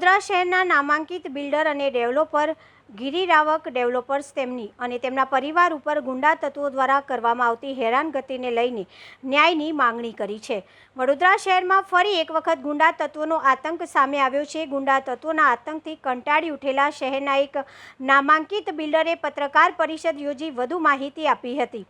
વડોદરા શહેરના નામાંકિત બિલ્ડર અને ડેવલપર ગિરિરાવક ડેવલપર્સ તેમના પરિવાર ઉપર ગુંડા તત્વો દ્વારા કરવામાં આવતી હેરાનગતિને લઈને ન્યાયની માંગણી કરી છે। વડોદરા શહેરમાં ફરી એક વખત ગુંડા તત્વોનો આતંક સામે આવ્યો છે। ગુંડા તત્વોના આતંકથી કંટાળી ઉઠેલા શહેરના એક નામાંકિત બિલ્ડરે પત્રકાર પરિષદ યોજી વધુ માહિતી આપી હતી।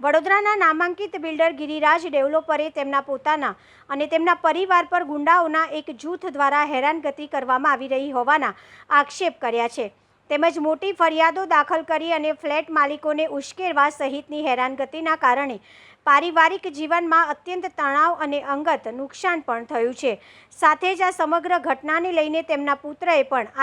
વડોદરાના નામાંકિત બિલ્ડર ગિરિરાજ ડેવલપરે તેમના પોતાના અને તેમના પરિવાર પર ગુંડાઓના એક જૂથ દ્વારા હેરાનગતિ કરવામાં આવી રહી હોવાના આક્ષેપ કર્યા છે। તેમજ મોટી ફરિયાદો દાખલ કરી અને ફ્લેટ માલિકોને ઉશ્કેરવા સહિતની હેરાનગતિના કારણે પારિવારિક જીવનમાં અત્યંત તણાવ અને અંગત નુકસાન પણ થયું છે। સાથે જ આ સમગ્ર ઘટનાને લઈને તેમના પુત્રએ પણ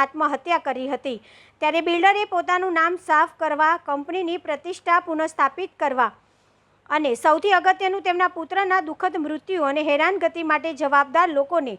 આત્મહત્યા કરી હતી। ત્યારે બિલ્ડરે પોતાનું નામ સાફ કરવા, કંપનીની પ્રતિષ્ઠા પુનઃસ્થાપિત કરવા અને સૌથી અગત્યનું તેમના પુત્રના દુઃખદ મૃત્યુ અને હેરાનગતિ માટે જવાબદાર લોકોને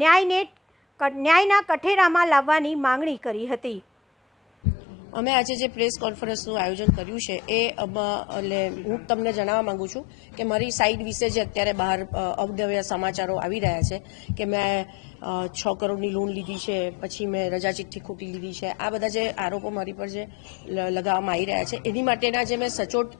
ન્યાયના કઠેરામાં લાવવાની માંગણી કરી હતી। અમે આજે જે પ્રેસ કોન્ફરન્સનું આયોજન કર્યું છે એ એટલે હું તમને જણાવવા માંગુ છું કે મારી સાઇટ વિશે જે અત્યારે બહાર અવનવા સમાચારો આવી રહ્યા છે કે મેં 6 કરોડની લોન લીધી છે, પછી મેં રજા ચિઠ્ઠી ખોટી લીધી છે, આ બધા જે આરોપો મારી પર જે લગાવવામાં આવી રહ્યા છે એની માટેના જે મેં સચોટ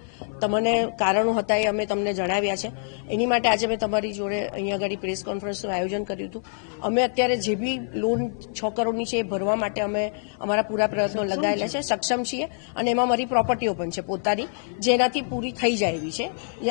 તમને કારણો હતા એ અમે તમને જણાવ્યા છે। એની માટે આજે મેં તમારી જોડે અહીંયા આગળ પ્રેસ કોન્ફરન્સનું આયોજન કર્યું હતું। અમે અત્યારે જે બી લોન 6 કરોડની છે એ ભરવા માટે અમે અમારા પૂરા પ્રયત્નો લગાવેલા છે, સક્ષમ છીએ અને એમાં મારી પ્રોપર્ટીઓ પણ છે પોતાની, જેનાથી પૂરી થઈ જાય એવી છે।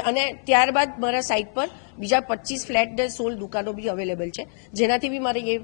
અને ત્યારબાદ મારા સાઇટ પર બીજા 25 ફ્લેટ ને 16 દુકાનો બી અવેલેબલ છે, જેનાથી બી મારી એ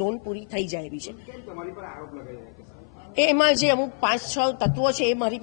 લોન પૂરી થઈ જાય એવી છે। એમાં જે અમુક 5-6 તત્વો છે એ મારી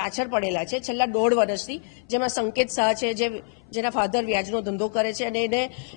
પાછળ પડેલા છે છેલ્લા 1.5 વર્ષથી, જેમાં સંકેત શાહ છે જેના ફાધર વ્યાજનો ધંધો કરે છે અને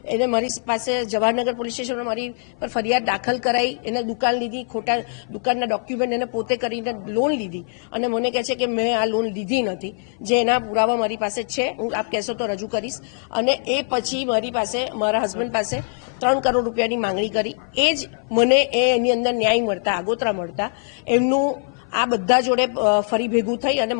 એને મારી પાસે જવાહરનગર પોલીસ સ્ટેશનમાં મારી પર ફરિયાદ દાખલ કરાઈ, એને દુકાન લીધી, ખોટા દુકાનના ડોક્યુમેન્ટ એને પોતે કરીને લોન લીધી અને મને કહે છે કે મેં આ લોન લીધી નથી, જે એના પુરાવા મારી પાસે છે, હું આપ કહેશો તો રજૂ કરીશ। અને એ પછી મારી પાસે મારા હસબન્ડ પાસે 3 કરોડ રૂપિયાની માંગણી કરી। એ જ મને એની અંદર ન્યાય મળતા, આગોતરા મળતા એમનું આ બધા જોડે ફરી ભેગું થઈ અને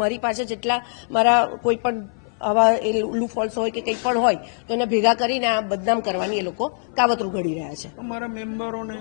મારી પાસે જેટલા મારા કોઈ પણ આવા એ લૂફોલ્સ હોય કે કંઈ પણ હોય તો એને ભેગા કરીને આ બદનામ કરવાની એ લોકો કાવતરું ઘડી રહ્યા છે। અમારા મેમ્બરોને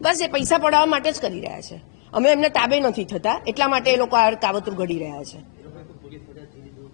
બસ એ પૈસા પડાવવા માટે જ કરી રહ્યા છે, અમે એમને તાબે નથી થતા એટલા માટે એ લોકો આ કાવતરું ઘડી રહ્યા છે।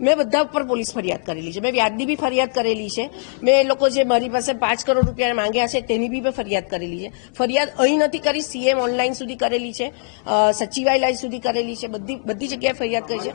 મેં બધા ઉપર પોલીસ ફરિયાદ કરેલી છે, મેં વ્યાજની બી ફરિયાદ કરેલી છે, મેં એ લોકો જે મારી પાસે 5 કરોડ રૂપિયા માંગ્યા છે તેની બી ફરિયાદ કરેલી છે। ફરિયાદ અહીં નથી કરી, સીએમ ઓનલાઈન સુધી કરેલી છે, સચિવાલય સુધી કરેલી છે, બધી જગ્યાએ ફરિયાદ કરી છે।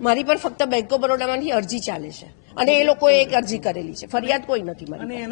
મારી પર ફક્ત બેંક ઓફ બરોડામાંથી અરજી ચાલે છે અને એ લોકોએ એક અરજી કરેલી છે, ફરિયાદ કોઈ નથી મારી।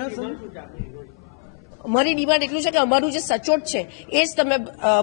અમારી ડિમાન્ડ એટલું છે કે અમારું જે સચોટ છે એ જ તમે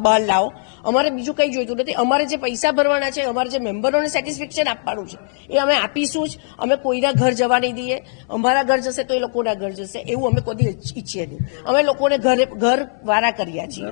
બહાર લાવો, અમારે બીજું કંઈ જોઈતું નથી। અમારે જે પૈસા ભરવાના છે, અમારે જે મેમ્બરોને સેટિસ્ફેક્શન આપવાનું છે એ અમે આપીશું જ। અમે કોઈના ઘર જવા નહીં દઈએ, અમારા ઘર જશે તો એ લોકોના ઘર જશે એવું અમે કોઈ ઈચ્છીએ નહીં। અમે લોકોને ઘર વારા કર્યા છીએ।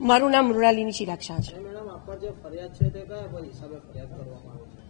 મારું નામ મૃણાલિની ચિરાગ શાહ છે।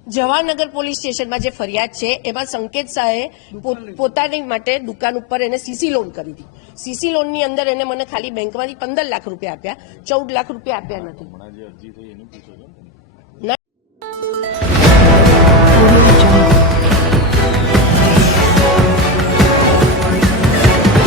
જવાહરનગર પોલીસ સ્ટેશનમાં જે ફરિયાદ છે એમાં સંકેત શાહે પોતાની માટે દુકાન ઉપર એને સીસી લોન કરી હતી। સીસી લોનની અંદર એને મને ખાલી બેંકમાંથી 15 લાખ રૂપિયા આપ્યા, 14 લાખ રૂપિયા આપ્યા નથી।